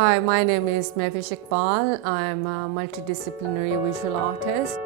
Hi, my name is Mehwish Iqbal. I'm a multidisciplinary visual artist.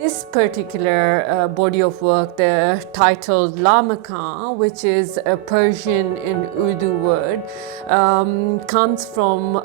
This particular body of work, the titled Laa Makaan, which is a Persian in Urdu word, comes from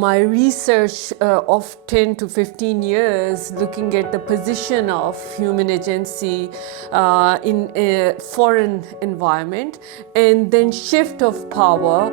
my research of 10 to 15 years looking at the position of human agency in a foreign environment, and then shift of power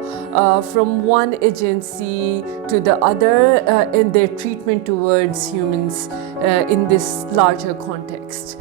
from one agency to the other in their treatment towards humans in this larger context.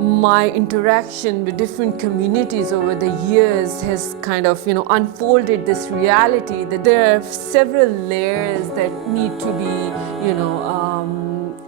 My interaction with different communities over the years has kind of unfolded this reality that there are several layers that need to be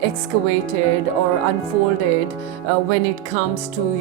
excavated or unfolded when it comes to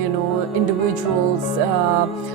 individuals'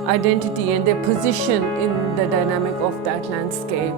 identity and their position in the dynamic of that landscape.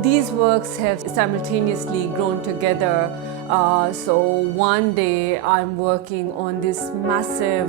These works have simultaneously grown together. So one day I'm working on this massive,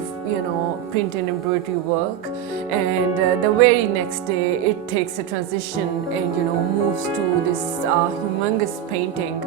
print and embroidery work, and the very next day it takes a transition and moves to this humongous painting.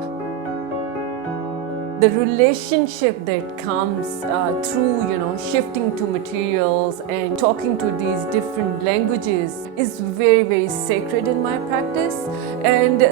The relationship that comes through shifting to materials and talking to these different languages is very, very sacred in my practice. And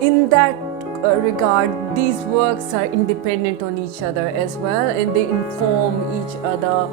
in that regard, these works are independent on each other as well, and they inform each other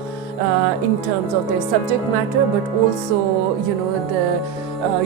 in terms of their subject matter, but also the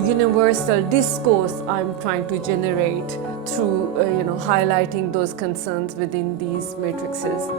universal discourse I'm trying to generate through highlighting those concerns within these matrices.